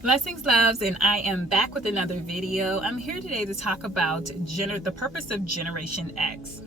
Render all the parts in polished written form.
Blessings, loves, and I am back with another video. I'm here today to talk about the purpose of Generation X.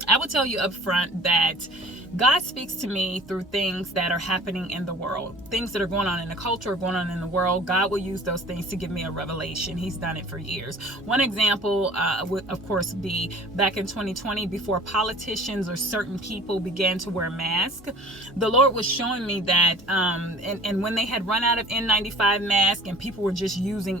I will tell you up front that God speaks to me through things that are happening in the world, things that are going on in the culture, or going on in the world. God will use those things to give me a revelation. He's done it for years. One example would, of course, be back in 2020, before politicians or certain people began to wear masks. The Lord was showing me that, and when they had run out of N95 masks and people were just using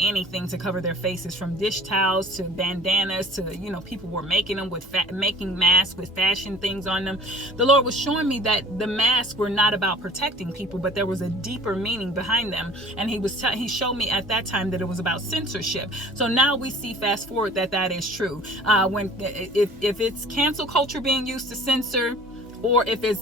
anything to cover their faces, from dish towels to bandanas to, people were making them with making masks with fashion things on them. The Lord was showing me that the masks were not about protecting people, but there was a deeper meaning behind them. And he showed me at that time that it was about censorship. So now we see, fast forward, that is true. If it's cancel culture being used to censor, or if it's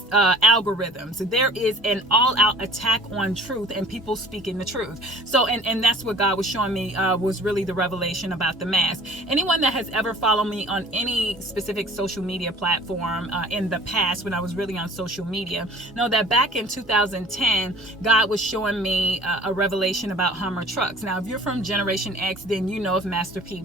algorithms, there is an all-out attack on truth and people speaking the truth. So, and that's what God was showing me, was really the revelation about the mask. Anyone that has ever followed me on any specific social media platform in the past, when I was really on social media, know that back in 2010, God was showing me a revelation about Hummer trucks. Now, if you're from Generation X, then you know of Master P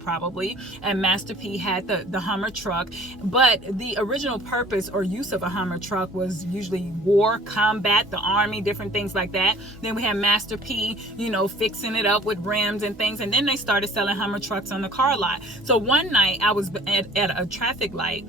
probably, and Master P had the Hummer truck, but the original purpose or use of a Hummer truck was usually war, combat, the army, different things like that. Then we had Master P, fixing it up with rims and things, and then they started selling Hummer trucks on the car lot. So one night I was at a traffic light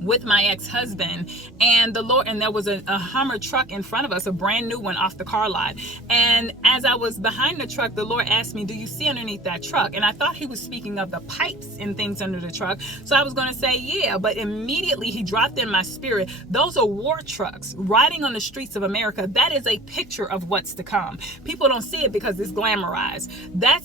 with my ex-husband, and there was a Hummer truck in front of us, a brand new one off the car lot. And as I was behind the truck, the Lord asked me, "Do you see underneath that truck?" And I thought he was speaking of the pipes and things under the truck. So I was going to say, yeah, but immediately he dropped in my spirit, those are war trucks riding on the streets of America. That is a picture of what's to come. People don't see it because it's glamorized. That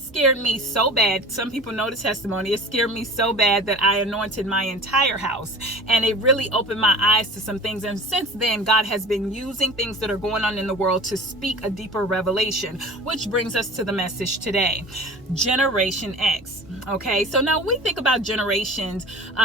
scared me so bad. Some people know the testimony. It scared me so bad that I anointed my entire house. And it really opened my eyes to some things. And since then, God has been using things that are going on in the world to speak a deeper revelation, which brings us to the message today. Generation X. Okay, so now we think about generations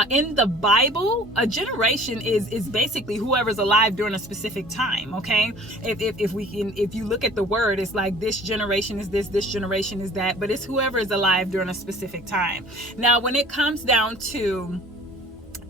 in the Bible. A generation is basically whoever's alive during a specific time. Okay, if you look at the word, it's like this generation is this generation is that, but it's whoever is alive during a specific time. Now, when it comes down to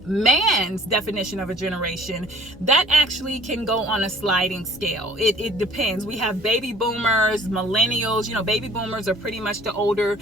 man's definition of a generation, that actually can go on a sliding scale. It depends. We have baby boomers, millennials. Baby boomers are pretty much the older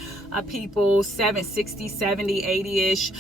people, 60, 70, 80-ish.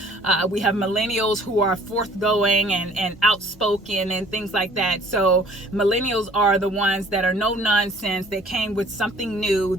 We have millennials who are forthgoing and outspoken and things like that. So millennials are the ones that are no nonsense. They came with something new.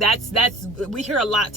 We hear a lot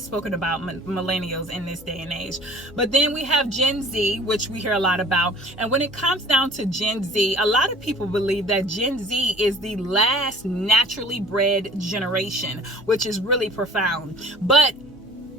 spoken about millennials in this day and age. But then we have Gen Z, which we hear a lot about. And when it comes down to Gen Z, a lot of people believe that Gen Z is the last naturally bred generation, which is really profound. But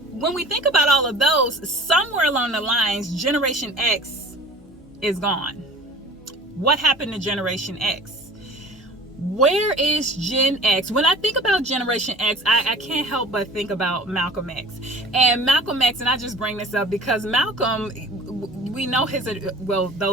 when we think about all of those, somewhere along the lines, Generation X is gone. What happened to Generation X? Where is Gen X? When I think about Generation X, I can't help but think about Malcolm X. And Malcolm X, and I just bring this up because Malcolm, we know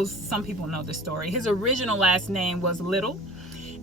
some people know the story. His original last name was Little,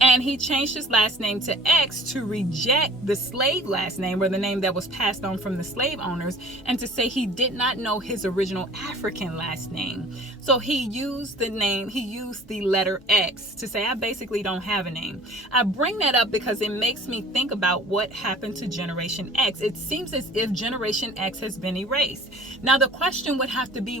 and he changed his last name to X to reject the slave last name, or the name that was passed on from the slave owners, and to say he did not know his original African last name. So he used the letter X to say, I basically don't have a name. I bring that up because it makes me think about what happened to Generation X. It seems as if Generation X has been erased. Now the question would have to be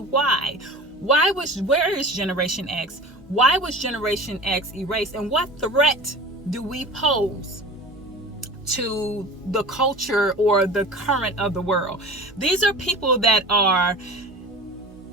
why? Where is Generation X? Why was Generation X erased? And what threat do we pose to the culture or the current of the world? These are people that are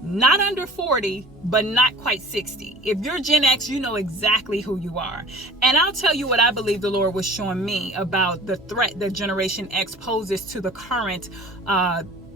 not under 40, but not quite 60. If you're Gen X, you know exactly who you are. And I'll tell you what I believe the Lord was showing me about the threat that Generation X poses to the current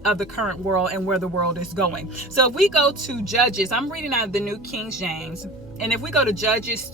of the current world and where the world is going. So if we go to Judges, I'm reading out of the New King James, and if we go to Judges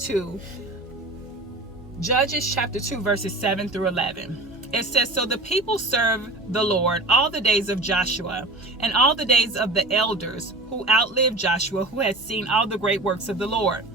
chapter 2, verses 7 through 11, it says, so the people served the Lord all the days of Joshua and all the days of the elders who outlived Joshua, who had seen all the great works of the Lord.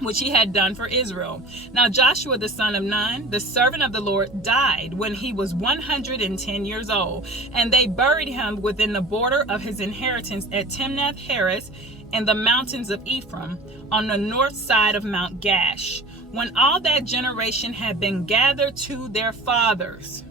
which he had done for Israel. Now Joshua the son of Nun, the servant of the Lord, died when he was 110 years old, and they buried him within the border of his inheritance at Timnath-Heres in the mountains of Ephraim, on the north side of Mount Gash. When all that generation had been gathered to their fathers,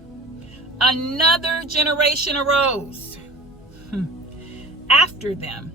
another generation arose after them,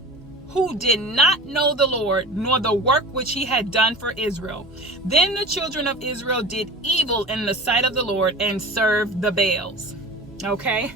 who did not know the Lord, nor the work which he had done for Israel. Then the children of Israel did evil in the sight of the Lord and served the Baals. Okay?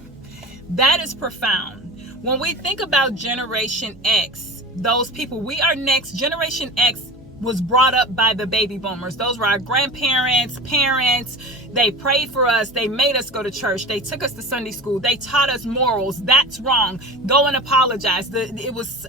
That is profound. When we think about Generation X, those people, we are next. Generation X was brought up by the baby boomers. Those were our grandparents, parents. They prayed for us. They made us go to church. They took us to Sunday school. They taught us morals. That's wrong. Go and apologize. It was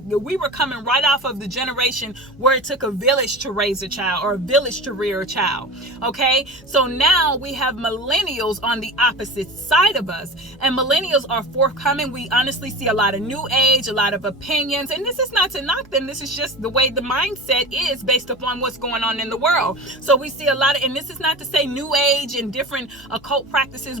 we were coming right off of the generation where it took a village to raise a child, or a village to rear a child. Okay? So now we have millennials on the opposite side of us. And millennials are forthcoming. We honestly see a lot of new age, a lot of opinions. And this is not to knock them. This is just the way the mindset is based upon what's going on in the world. So we see a lot of, and this is not to say new age and different occult practices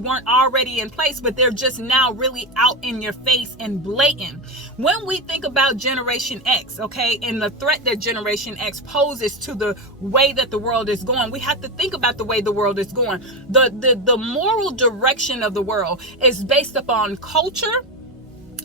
weren't already in place, but they're just now really out in your face and blatant. When we think about Generation X, okay, and the threat that Generation X poses to the way that the world is going, we have to think about the way the world is going. The moral direction of the world is based upon culture,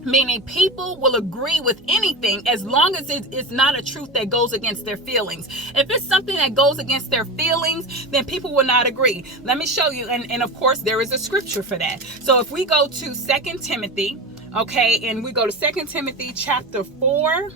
meaning people will agree with anything as long as it's not a truth that goes against their feelings. If it's something that goes against their feelings, then people will not agree. Let me show you. And of course, there is a scripture for that. So if we go to 2 Timothy, okay, and we go to 2 Timothy chapter 4,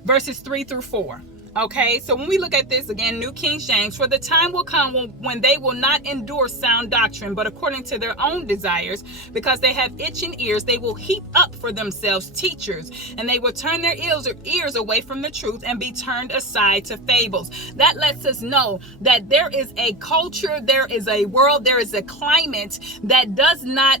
verses 3 through 4. Okay, so when we look at this again, New King James, for the time will come when they will not endure sound doctrine, but according to their own desires, because they have itching ears, they will heap up for themselves teachers, and they will turn their ears away from the truth and be turned aside to fables. That lets us know that there is a culture, there is a world, there is a climate that does not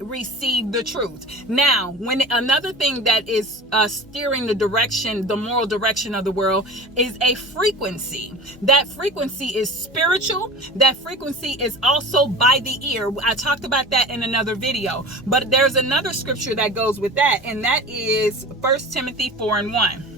receive the truth. Now, when another thing that is steering the direction, the moral direction of the world, is a frequency. That frequency is spiritual. That frequency is also by the ear. I talked about that in another video, but there's another scripture that goes with that, and that is 1 Timothy 4:1.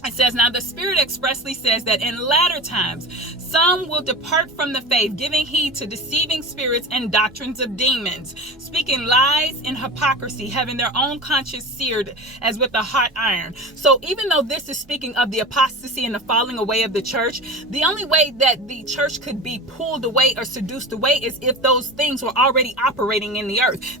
It says, now the Spirit expressly says that in latter times, some will depart from the faith, giving heed to deceiving spirits and doctrines of demons, speaking lies and hypocrisy, having their own conscience seared as with a hot iron. So even though this is speaking of the apostasy and the falling away of the church, the only way that the church could be pulled away or seduced away is if those things were already operating in the earth.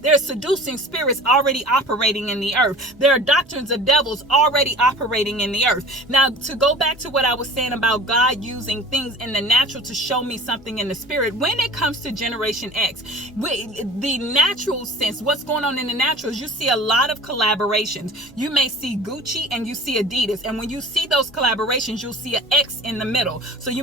There are seducing spirits already operating in the earth. There are doctrines of devils already operating in the earth. Now, to go back to what I was saying about God using things in the natural to show me something in the spirit, when it comes to Generation X, the natural sense, what's going on in the natural is you see a lot of collaborations. You may see Gucci and you see Adidas. And when you see those collaborations, you'll see an X in the middle. So you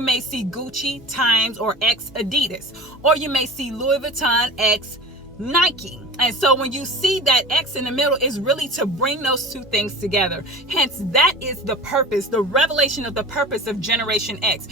may see Gucci times or X Adidas, or you may see Louis Vuitton X Nike. And so when you see that X in the middle, is really to bring those two things together. Hence, that is the purpose, the revelation of the purpose of Generation X.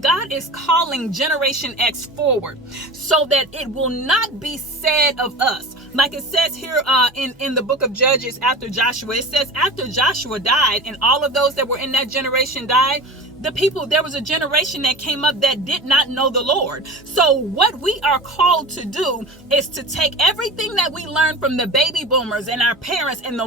God is calling Generation X forward so that it will not be said of us. Like it says here in the book of Judges after Joshua, it says after Joshua died and all of those that were in that generation died, there was a generation that came up that did not know the Lord. So what we are called to do is to take everything that we learned from the baby boomers and our parents and the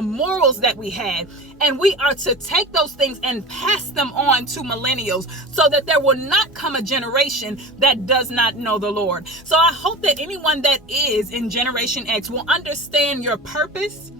morals that we had, and we are to take those things and pass them on to millennials so that there will not come a generation that does not know the Lord. So I hope that anyone that is in Generation X will understand your purpose,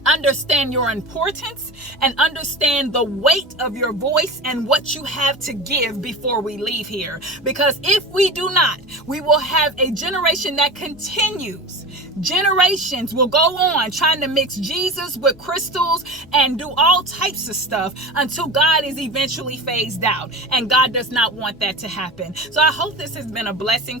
understand your importance, and understand the weight of your voice and what you have to give before we leave here. Because if we do not, we will have a generation that continues. Generations will go on trying to mix Jesus with crystals and do all types of stuff until God is eventually phased out. And God does not want that to happen. So I hope this has been a blessing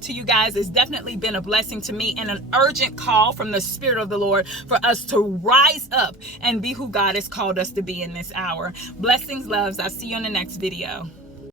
to you guys. It's definitely been a blessing to me, and an urgent call from the Spirit of the Lord for us to rise up and be who God has called us to be in this hour. Blessings, loves. I'll see you on the next video.